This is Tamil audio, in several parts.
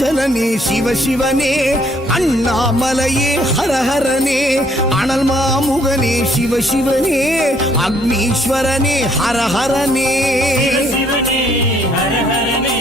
அருணாச்சலனே சிவசிவனே அண்ணாமலையே ஹரஹரனே அனல் மாமுகனே சிவசிவனே அக்னீஸ்வரனே ஹரஹரனே சிவனே ஹரஹரனே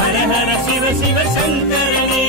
ஹரஹர சிவ சிவ சங்கரனே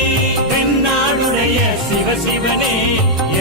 தென்னாடுடைய சிவசிவனே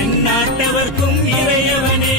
என் நாட்டவர்க்கும் இறையவனே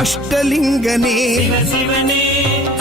அஷ்டலிங்கனே சிவசிவனே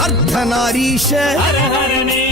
அர்த்தநாரீஷ ஹரஹரனே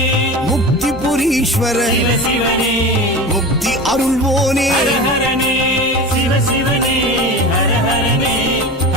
முக்திபுரீஸ்வர சிவசிவனே முக்தி அருள்வோனே ஹரஹரனே சிவசிவனே ஹரஹரனே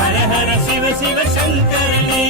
ஹரஹர சிவ சிவ சங்கரனே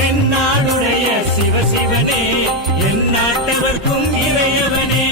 தென்னாடுடைய சிவசிவனே என் நாட்டவர்க்கும் இறையவனே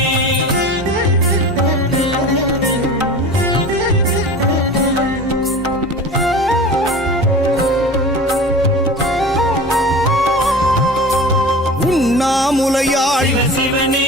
உண்ணாமுலையாள் சிவசிவனே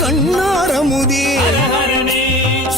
கண்ணாரமுதே ஹரஹரனே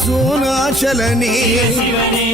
சோனாச்சலனே சிவசிவனே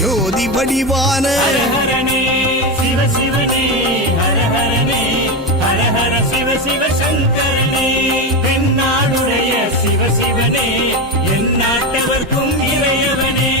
ஜோதி வடிவான ஹரஹரனே சிவசிவனே ஹரஹரனே ஹரஹர சிவ சிவ சங்கரனே தென்னாடுடைய சிவசிவனே என் நாட்டவர்க்கும் இறையவனே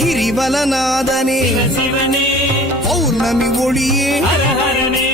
கிரிவலநாதனே சிவசிவனே பௌர்ணமி ஒளியே ஹரஹரனே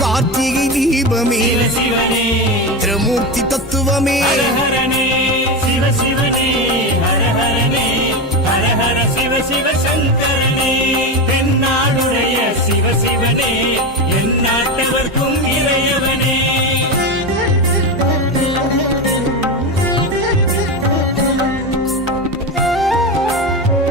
கார்த்திகை தீபமே சிவசிவனே திரிமூர்த்தி தத்துவமே ஹரஹரனே சிவசிவனே ஹரஹரனே ஹரஹர சிவ சிவ சங்கரனே தென்னாடுடைய சிவசிவனே என் நாட்டவர்க்கும் இறையவனே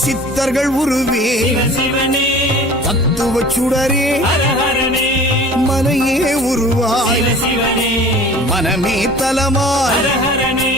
சித்தர்கள் உருவே சிவசிவனே தத்துவ சுடரே ஹரஹரனே மனையே உருவாய் சிவசிவனே மனமே தலமாய் ஹரஹரனே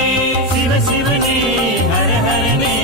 சிவசிவனே ஹரஹரனே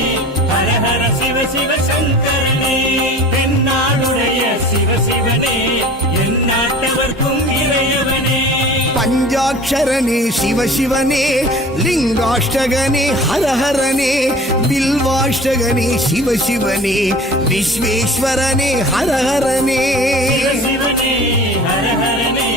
ஹரஹர சிவ சிவ சங்கரனே தென்னாடுடைய சிவசிவனே என் நாட்டவர்க்கும் இறையவனே பஞ்சாட்சரனே சிவசிவனே லிங்காஷ்டகனே ஹரஹரனே பில்வாஷ்டகனே சிவசிவனே விஸ்வேஸ்வரனே ஹரஹரனே சிவசிவனே ஹரஹரனே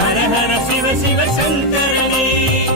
ஹரஹர சிவ சிவ சங்கரனே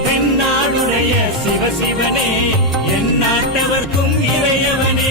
தென்னாடுடைய சிவசிவனே என் நாட்டவர்க்கும் இறையவனே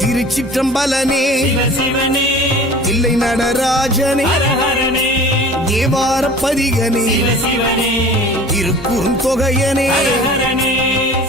திருச்சிற்றம்பலனே சிவசிவனே தில்லை நடராஜனே ஹரஹரனே தேவார பதிகனே சிவசிவனே திருக்குறுந்தொகையனே ஹரஹரனே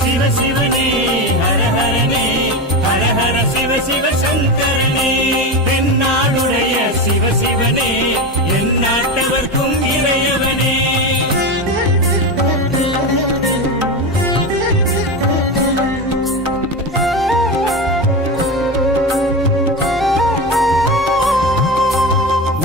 சிவசிவனே ஹரஹரனே ஹரஹர சிவ சிவ சங்கரனே தென்னாடுடைய சிவசிவனே என் நாட்டவர்க்கும் இறையவனே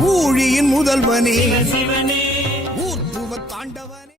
ஊழியின் முதல்வனே சிவசிவனே